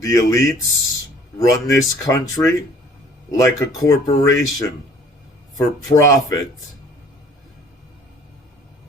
The elites run this country like a corporation for profit.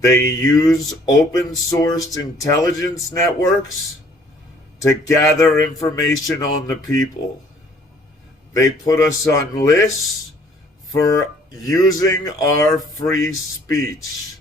They use open source intelligence networks to gather information on the people. They put us on lists for using our free speech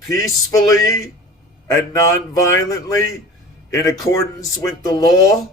peacefully and non-violently in accordance with the law,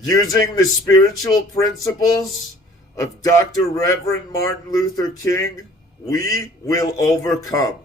using the spiritual principles of Dr. Reverend Martin Luther King. We will overcome.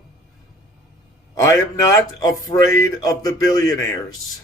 I am not afraid of the billionaires.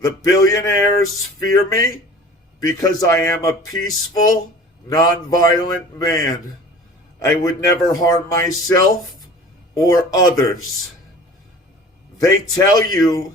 The billionaires fear me because I am a peaceful, nonviolent man. I would never harm myself or others. They tell you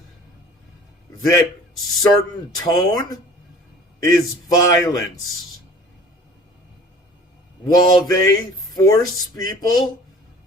that certain tone is violence, while they force people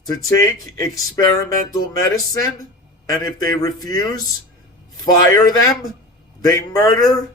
to take experimental medicine, and if they refuse, fire them. They murder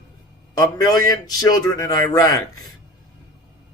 1 million children in Iraq,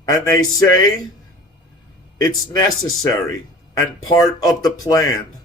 and they say it's necessary and part of the plan.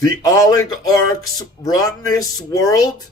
The oligarchs run this world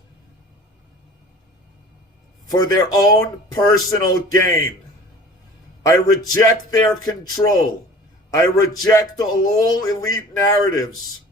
for their own personal gain. I reject their control. I reject all elite narratives.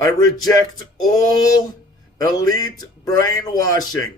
I reject all elite brainwashing.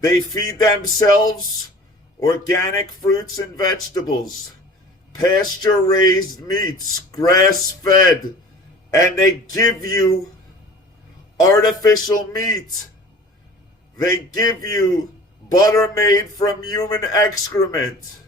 They feed themselves organic fruits and vegetables, pasture-raised meats, grass-fed, and they give you artificial meat. They give you butter made from human excrement.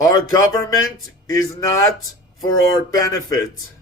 Our government is not for our benefit.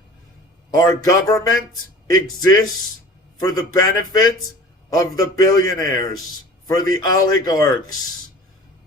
Our government exists for the benefit of the billionaires, for the oligarchs.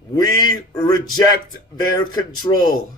We reject their control.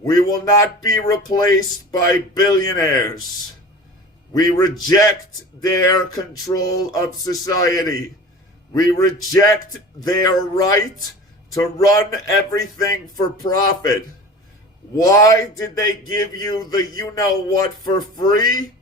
We will not be replaced by billionaires. We reject their control of society. We reject their right to run everything for profit. Why did they give you the you-know-what for free,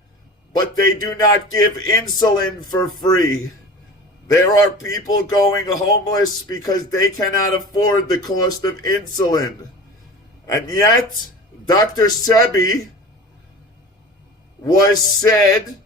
but they do not give insulin for free? There are people going homeless because they cannot afford the cost of insulin. And yet, Dr. Sebi was said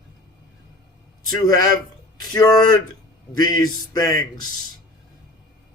to have cured these things.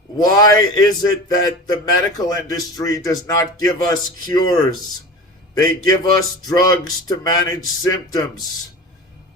Why is it that the medical industry does not give us cures? They give us drugs to manage symptoms,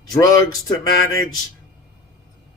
drugs to manage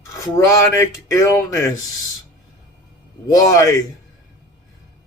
chronic illness. Why?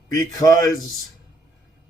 Because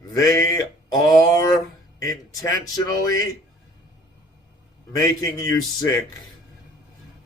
they are intentionally making you sick.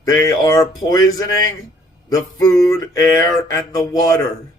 They are poisoning the food, air, and the water.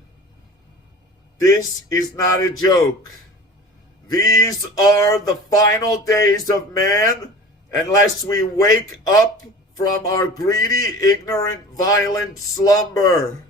This is not a joke. These are the final days of man unless we wake up from our greedy, ignorant, violent slumber.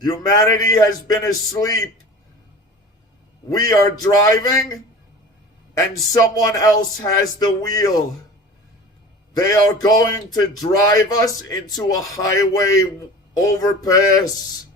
Humanity has been asleep. We are driving and someone else has the wheel. They are going to drive us into a highway overpass.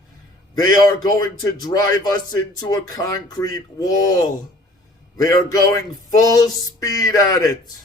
They are going to drive us into a concrete wall. They are going full speed at it.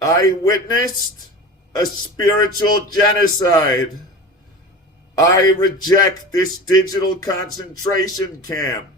I witnessed a spiritual genocide. I reject this digital concentration camp.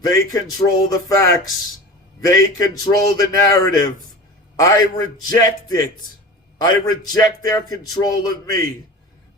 They control the facts. They control the narrative. I reject it. I reject their control of me.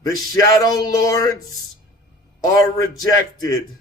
The Shadowlords are rejected.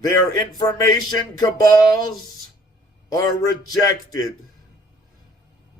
Their information cabals are rejected.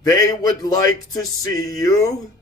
They would like to see you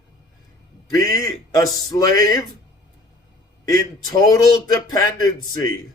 be a slave in total dependency.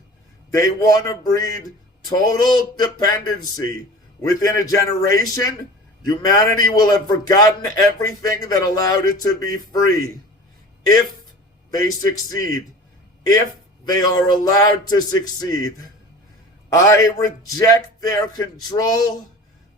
They want to breed total dependency. Within a generation, Humanity will have forgotten everything that allowed it to be free if they succeed, if they are allowed to succeed. I reject their control.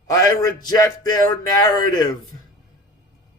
I reject their narrative.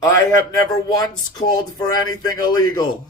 I have never once called for anything illegal.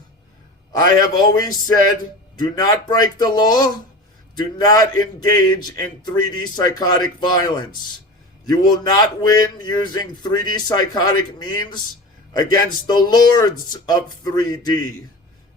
I have always said, do not break the law. Do not engage in 3D psychotic violence. You will not win using 3D psychotic means against the lords of 3D.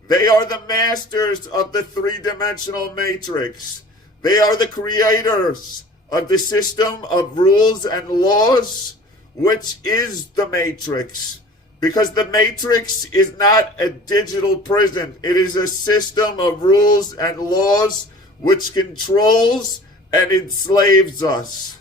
They are the masters of the three-dimensional matrix. They are the creators of the system of rules and laws, which is the matrix. Because the matrix is not a digital prison. It is a system of rules and laws which controls and enslaves us.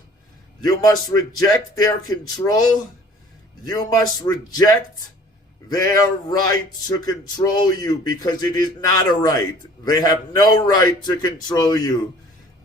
You must reject their control. You must reject their right to control you, because it is not a right. They have no right to control you.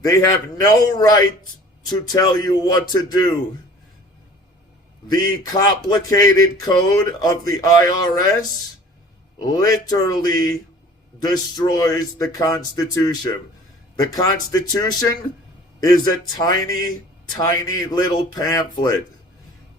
They have no right to tell you what to do. The complicated code of the IRS literally destroys the Constitution. The Constitution is a tiny, tiny little pamphlet.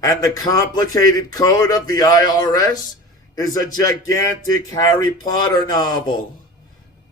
And the complicated code of the IRS is a gigantic Harry Potter novel.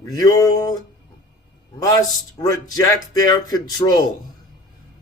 You must reject their control.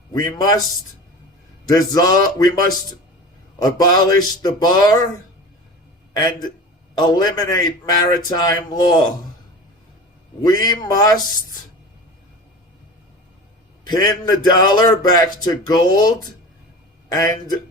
We must abolish the bar and eliminate maritime law. We must pin the dollar back to gold and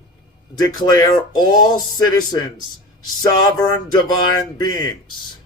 declare all citizens sovereign divine beings.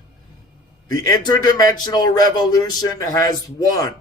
The interdimensional revolution has won.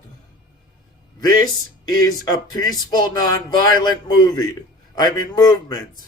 This is a peaceful, nonviolent movement.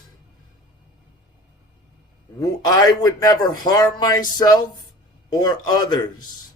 I would never harm myself or others.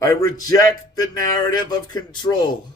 I reject the narrative of control.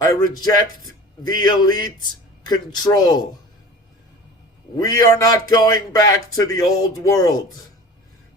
I reject the elite control. We are not going back to the old world.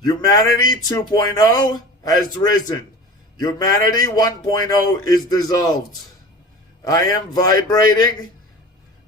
Humanity 2.0 has risen. Humanity 1.0 is dissolved. I am vibrating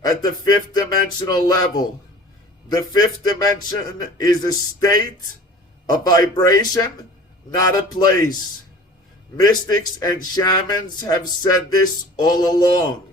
at the fifth dimensional level. The fifth dimension is a state, a vibration, not a place. Mystics and shamans have said this all along.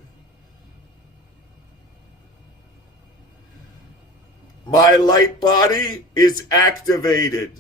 My light body is activated.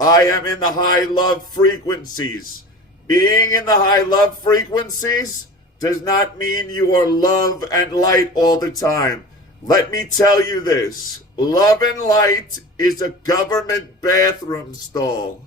I am in the high love frequencies. Being in the high love frequencies does not mean you are love and light all the time. Let me tell you this. Love and light is a government bathroom stall.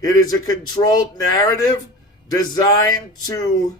It is a controlled narrative designed to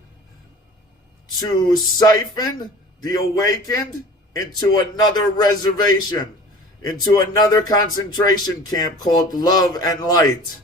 siphon the awakened into another reservation, into another concentration camp called love and light.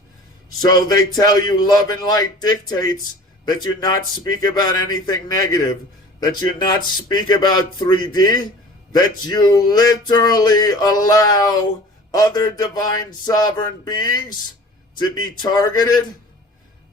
So they tell you love and light dictates that you not speak about anything negative, that you not speak about 3D, that you literally allow other divine sovereign beings to be targeted,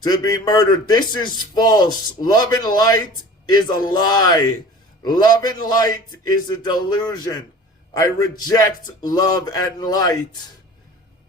to be murdered. This is false. Love and light is a lie. Love and light is a delusion. I reject love and light.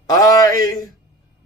I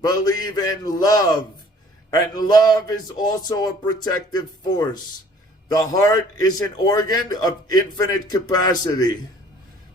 believe in love, and love is also a protective force. The heart is an organ of infinite capacity.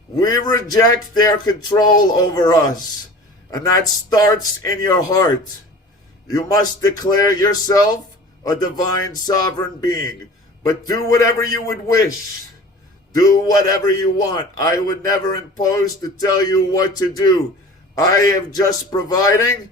We reject their control over us, and that starts in your heart. You must declare yourself a divine sovereign being, but do whatever you would wish. Do whatever you want. I would never impose to tell you what to do. I am just providing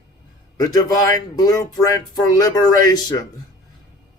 the divine blueprint for liberation.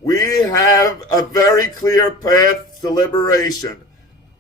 We have a very clear path to liberation.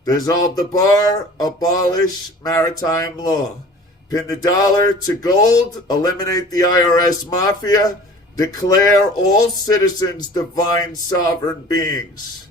Dissolve the bar, abolish maritime law. Pin the dollar to gold, eliminate the IRS mafia, declare all citizens divine sovereign beings.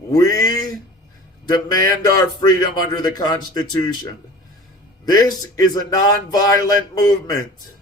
We demand our freedom under the Constitution. This is a nonviolent movement.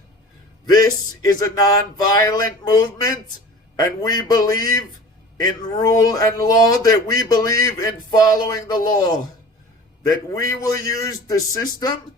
This is a nonviolent movement, and we believe in rule and law, that we believe in following the law, that we will use the system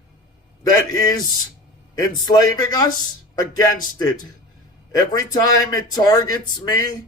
that is enslaving us against it. Every time it targets me,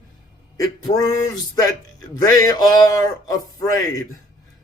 it proves that they are afraid,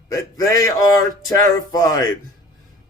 that they are terrified.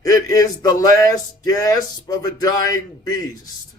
It is the last gasp of a dying beast.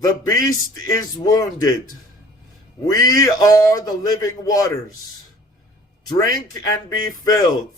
The beast is wounded. We are the living waters. Drink and be filled.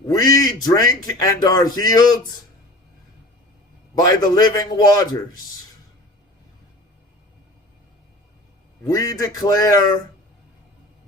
We drink and are healed by the living waters. We declare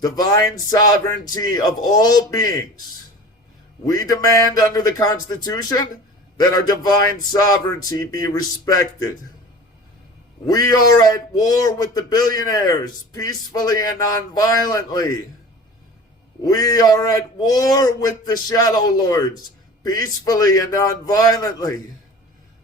divine sovereignty of all beings. We demand under the Constitution that our divine sovereignty be respected. We are at war with the billionaires, peacefully and nonviolently. We are at war with the Shadowlords, peacefully and nonviolently.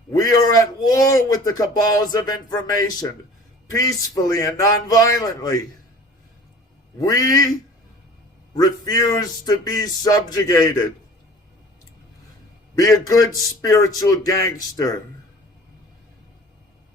We are at war with the cabals of information, peacefully and nonviolently. We refuse to be subjugated. Be a good spiritual gangster.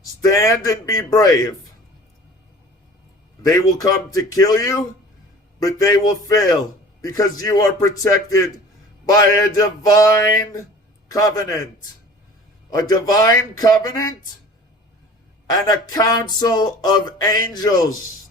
Stand and be brave. They will come to kill you, but they will fail because you are protected by a divine covenant. A divine covenant and a council of angels.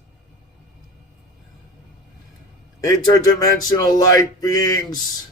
Interdimensional light beings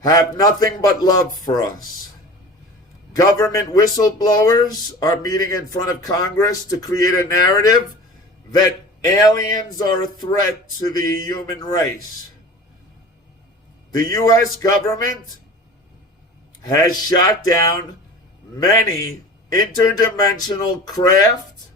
have nothing but love for us. Government whistleblowers are meeting in front of Congress to create a narrative that aliens are a threat to the human race. The U.S. government has shot down many interdimensional craft,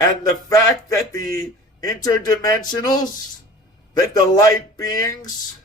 and the fact that the interdimensionals, that the light beings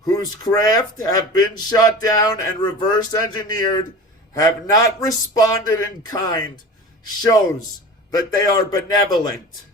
whose craft have been shot down and reverse engineered have not responded in kind shows that they are benevolent.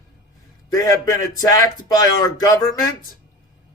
They have been attacked by our government,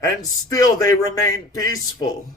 and still they remain peaceful.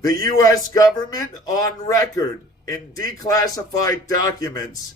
The U.S. government, on record in declassified documents,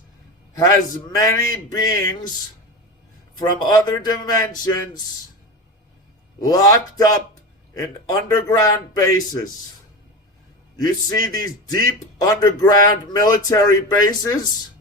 has many beings from other dimensions locked up in underground bases. You see, these deep underground military bases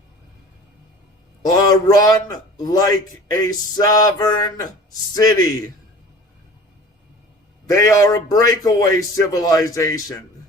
are run like a sovereign city. They are a breakaway civilization,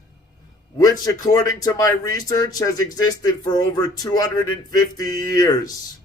which, according to my research, has existed for over 250 years.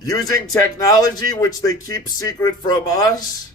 Using technology which they keep secret from us,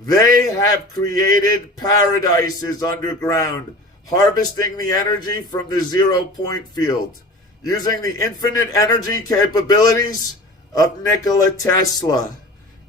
they have created paradises underground, harvesting the energy from the 0 point field, using the infinite energy capabilities of Nikola Tesla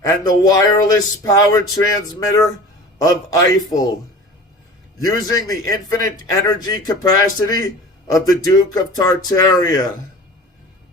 and the wireless power transmitter of Eiffel, using the infinite energy capacity of the Duke of Tartaria.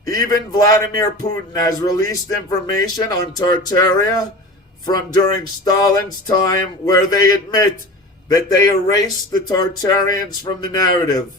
Even Vladimir Putin has released information on Tartaria from during Stalin's time, where they admit that they erased the Tartarians from the narrative.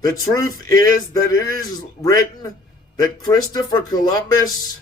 The truth is that it is written that Christopher Columbus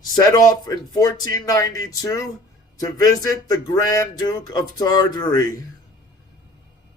set off in 1492 to visit the Grand Duke of Tartary.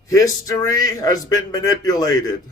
History has been manipulated.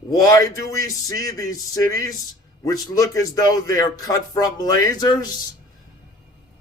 Why do we see these cities, which look as though they are cut from lasers?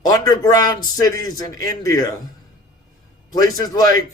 Underground cities in India, places like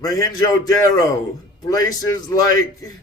Mohenjo-Daro, places like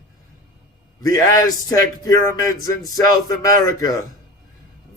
the Aztec pyramids in South America.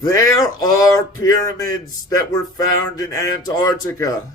There are pyramids that were found in Antarctica.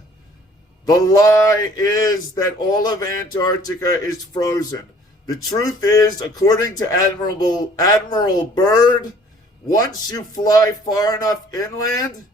The lie is that all of Antarctica is frozen. The truth is, according to Admiral Byrd, once you fly far enough inland,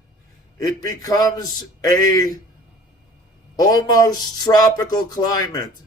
it becomes a almost tropical climate,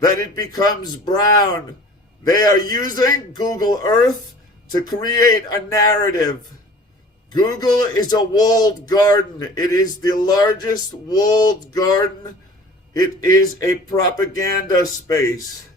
that it becomes brown. They are using Google Earth to create a narrative. Google is a walled garden. It is the largest walled garden. It is a propaganda space.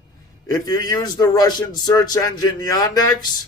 If you use the Russian search engine Yandex,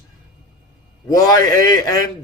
Yandex,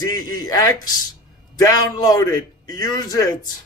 download it, use it.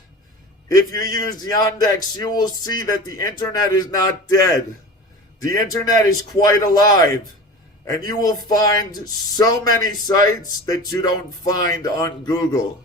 If you use Yandex, you will see that the internet is not dead. The internet is quite alive. And you will find so many sites that you don't find on Google.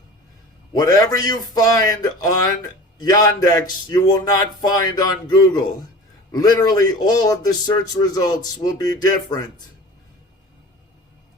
Whatever you find on Yandex, you will not find on Google. Literally, all of the search results will be different.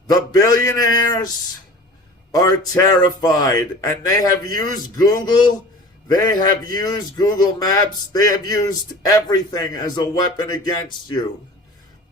The billionaires are terrified, and they have used Google. They have used Google Maps. They have used everything as a weapon against you.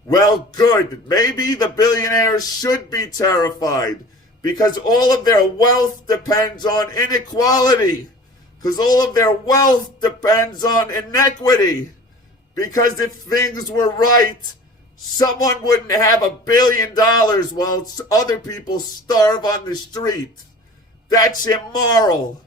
Well, good. Maybe the billionaires should be terrified because all of their wealth depends on inequality. Because all of their wealth depends on inequity. Because if things were right, someone wouldn't have $1 billion while other people starve on the street. That's immoral.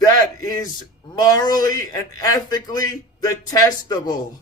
That is morally and ethically detestable.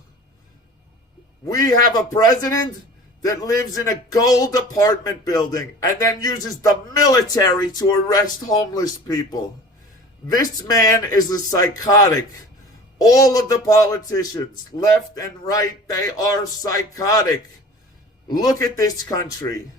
We have a president that lives in a gold apartment building and then uses the military to arrest homeless people. This man is a psychotic. All of the politicians, left and right, they are psychotic. Look at this country.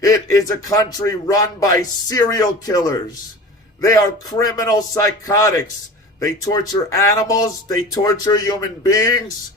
It is a country run by serial killers. They are criminal psychotics. They torture animals. They torture human beings.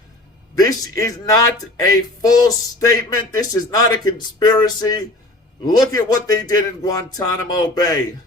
This is not a false statement. This is not a conspiracy. Look at what they did in Guantanamo Bay.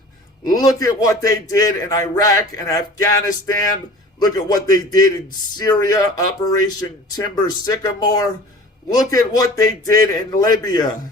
Look at what they did in Iraq and Afghanistan. Look at what they did in Syria, Operation Timber Sycamore. Look at what they did in Libya.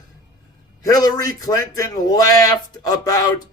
Hillary Clinton laughed about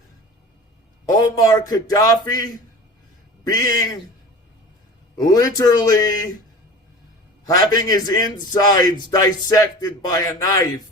Omar Gaddafi being literally having his insides dissected by a knife.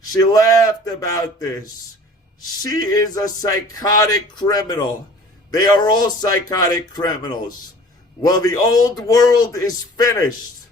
She laughed about this. She is a psychotic criminal. They are all psychotic criminals. Well, the old world is finished.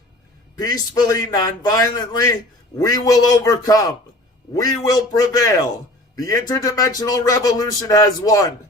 Peacefully, non-violently, we will overcome. We will prevail. The interdimensional revolution has won.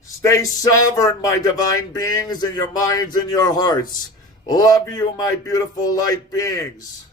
Stay sovereign, my divine beings, in your minds and your hearts. Love you, my beautiful light beings.